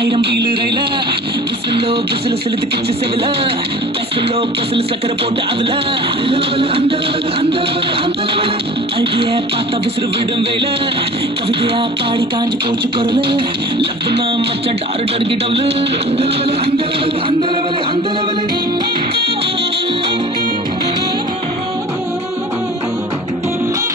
ஆயிரம் வீலு ரயில விசிலோ விசில செலுத்து கிச்சு செவில பசலோ பசல சக்கரை போட்டு அதுல அழகிய பார்த்தா விசிறு விடும் வேல கவிதையா பாடி காஞ்சி போச்சு குரலு லவ்னா மச்சான் டாரு டர்கிடவுல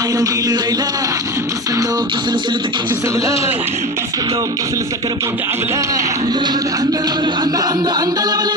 ஆயிரம் வீலு ரயில விசிலோ விசில செலுத்து கிச்சு செவில பசலோ பசல சக்கரை போட்டு அதுல அந்த லெவல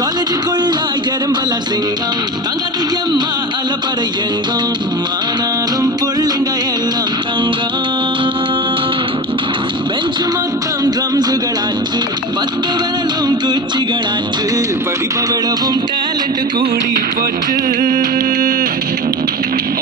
காலேஜுக்குள்ள எறும்பல சிங்கம் தங்கது எம்மா அலப்பற எங்கும் ஆனாலும் புள்ளிங்க எல்லாம் தங்கம் பெஞ்சு மொத்தம் ட்ரம்ஸுகளாச்சு 10 விரலும் குச்சிகளாச்சு படிப்ப விடவும் டேலண்ட் கூடி போச்சு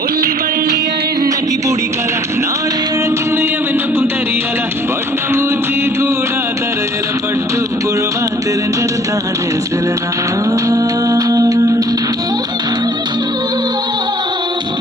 ஒல்லி பள்ளிய எண்ணக்கி பிடிக்கல நாளை இழக்குன்னு எவனுக்கும் தெரியல பட்டம் ஊச்சி கூட தரையில பட்டு புழுவா தெரிஞ்சது தானே சில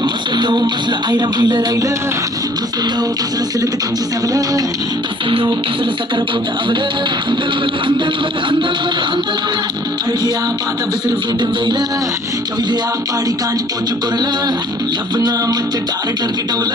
மசலோ மசல ஆயிரம் வீல ரயில விசிலோ விசில செலுத்து கிச்சு செவல பசலோ பசல சக்கரை போட்டு அவல அழகியா பார்த்த விசிறு விடும் வேல கவிதையா பாடி காஞ்சி போச்சு குரல லவ்னா மச்ச டாரக்டர் கிட்டவுல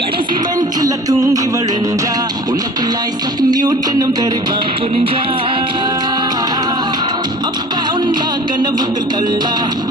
கடைசி பெஞ்சில தூங்கி விழுந்தா உனக்குள்ள ஐசக் நியூட்டனும் தெரிவா புரிஞ்சா அப்பா உண்டா கனவுகள் கல்ல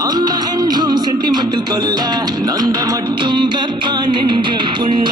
அம்மா என்றும் சென்டிமெண்டல் கொல்ல நந்த மட்டும் வெப்பா நெஞ்சுக்குள்ள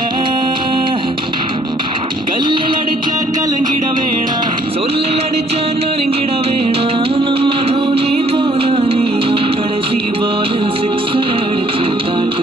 கல்லில் அடிச்சா கலங்கிட வேணா சொல்லில் அடிச்சா நொறுங்கிட வேணா நம்ம தோனி போனா நீயும் கடைசி பாலில் 6 அடிச்சு காட்டு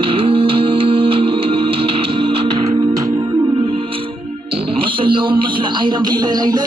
மசலோ மசல ஆயிரம் வீல ரயில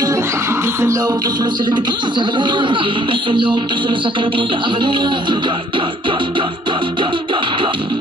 விசிலோ விசில செலுத்து கிச்சு செவல பசலோ பசல சக்கரை போட்டு அவல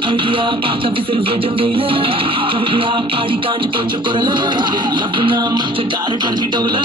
அழகியா பார்த்த விசில் விடும் வேல கவிதையா பாடி காஞ்சி போச்சு குரல லவ்னா மச்ச டாரக்டர் கிட்டவுல